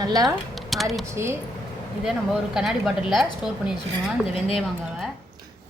நல்லா ஆறிச்சு. இதை நம்ம ஒரு கண்ணாடி பாட்டிலில் ஸ்டோர் பண்ணி வச்சுக்கணும். இந்த வெந்தய மாங்காவை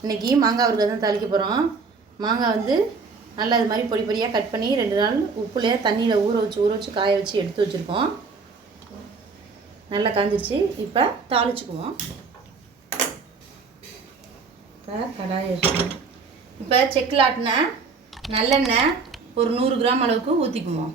இன்றைக்கி மாங்காய் ஊறுகாய் தான் தாளிக்க போகிறோம். மாங்காய் வந்து நல்லா இது மாதிரி பொடி பொடியாக கட் பண்ணி 2 நாள் உப்புலேயே தண்ணியில் ஊற வச்சு காய வச்சு எடுத்து வச்சுருக்கோம். நல்லா காஞ்சிருச்சு. இப்போ தாளிச்சுக்குவோம். இப்போ கடாயை வச்சுக்கணும். இப்போ செக்கில் ஆட்டின நல்லெண்ணெய் ஒரு 100 கிராம் அளவுக்கு ஊற்றிக்குவோம்.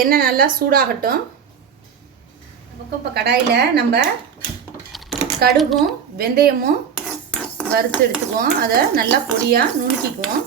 எண்ணெய் நல்லா சூடாகட்டும். இப்போ கடாயில் நம்ம கடுகும் வெந்தயமும் வறுத்து எடுத்துக்குவோம். அதை நல்லா பொடியாக நுணுக்கிக்குவோம்.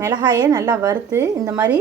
மிளகாயை நல்லா வறுத்து இந்த மாதிரி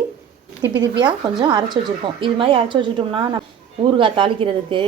திப்பியாக கொஞ்சம் அரைச்சி வச்சுருக்கோம். இது மாதிரி அரைச்சி வச்சுக்கிட்டோம்னா ஊறுகாய் தாளிக்கிறதுக்கு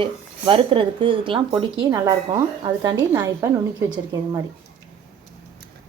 வறுக்கிறதுக்கு இதுக்கெல்லாம் பொடிக்கு நல்லாயிருக்கும். அதுக்காண்டி நான் இப்போ நுணுக்கி வச்சுருக்கேன். இது மாதிரி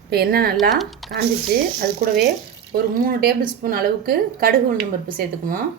இப்போ எண்ணெய் நல்லா காஞ்சிச்சு. அது கூடவே ஒரு 3 டேபிள் ஸ்பூன் அளவுக்கு கடுகு உளுந்தம் பருப்பு சேர்த்துக்குவோம்.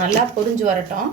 நல்லா பொரிஞ்சு வரட்டும்.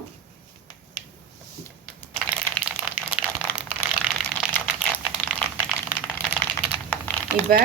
இப்போ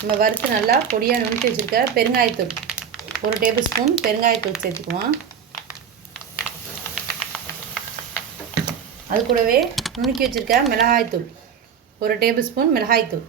நம்ம வறுத்து நல்லா பொடியாக நுணுக்கி வச்சுருக்க பெருங்காயத்தூள் 1 டேபிள் ஸ்பூன் பெருங்காயத்தூள் சேர்த்துக்குவோம். அது கூடவே நுணுக்கி வச்சுருக்க மிளகாய்த்தூள் 1 டேபிள் ஸ்பூன் மிளகாய்த்தூள்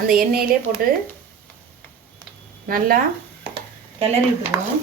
அந்த எண்ணெயிலே போட்டு நல்லா கிளறி விட்டுக்குவோம்.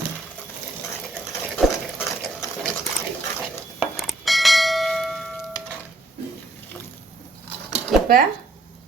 இப்போ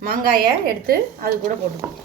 மாங்காயை எடுத்து அது கூட போட்டுக்குவோம்.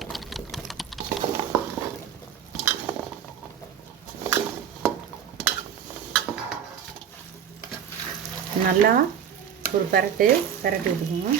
நல்லா ஒரு பரட்டி விட்டுக்குவோம்.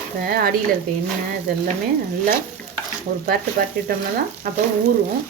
இப்போ அடியில் இருக்க எண்ணெய் இதெல்லாமே நல்லா ஒரு பரட்டிட்டோம்னா தான் அப்போ ஊறும்.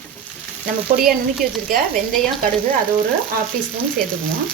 நம்ம பொடியாக நுணுக்கி வச்சுருக்க வெந்தயம் கடுகு அதை ஒரு 1/2 டீஸ்பூன் சேர்த்துக்குவோம்.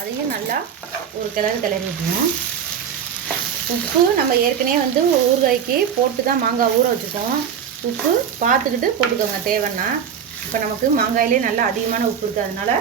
அதையும் நல்லா ஒரு கிளறி விட்டுருவோம். உப்பு நம்ம ஏற்கனவே வந்து ஊறுகாய்க்கு போட்டு தான் மாங்காய் ஊற வச்சுருக்கோம். உப்பு பார்த்துக்கிட்டு போட்டுக்கோங்க தேவைன்னா. இப்போ நமக்கு மாங்காயிலே நல்லா அதிகமான உப்பு இருக்குது. அதனால்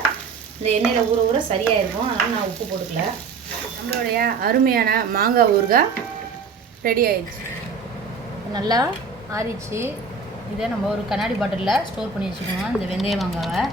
இந்த எண்ணெயில் ஊற சரியாக இருக்கும். அதனால் நான் உப்பு போட்டுக்கல. நம்மளுடைய அருமையான மாங்காய் ஊறுகாய் ரெடி ஆயிடுச்சு. நல்லா ஆறிச்சு. இதை நம்ம ஒரு கண்ணாடி பாட்டிலில் ஸ்டோர் பண்ணி வச்சுக்கணும். இந்த வெந்தய மாங்காவை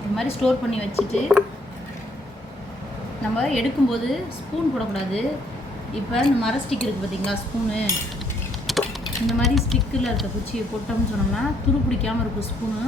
இது மாதிரி ஸ்டோர் பண்ணி வச்சுட்டு நம்ம எடுக்கும்போது ஸ்பூன் போடக்கூடாது. இப்போ இந்த மர ஸ்டிக் இருக்குது பார்த்திங்களா, ஸ்பூனு இந்த மாதிரி ஸ்டிக்கில் இருக்க குச்சியை போட்டோம்னு சொன்னோம்னா துரு பிடிக்காமல் இருக்கும். ஸ்பூனு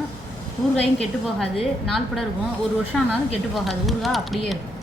ஊறுகாயும் கெட்டு போகாது. 4 படம் இருக்கும். 1 வருஷம் ஆனாலும் கெட்டு போகாது. ஊறுகாய் அப்படியே இருக்கும்.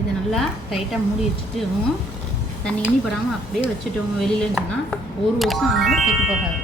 இதை நல்லா டைட்டாக மூடி வச்சுட்டு தண்ணி படாமல் அப்படியே வச்சுட்டோம் வெளியிலன்னு சொன்னால் 1 வருஷம் ஆனாலும் கெட்டு போகாது.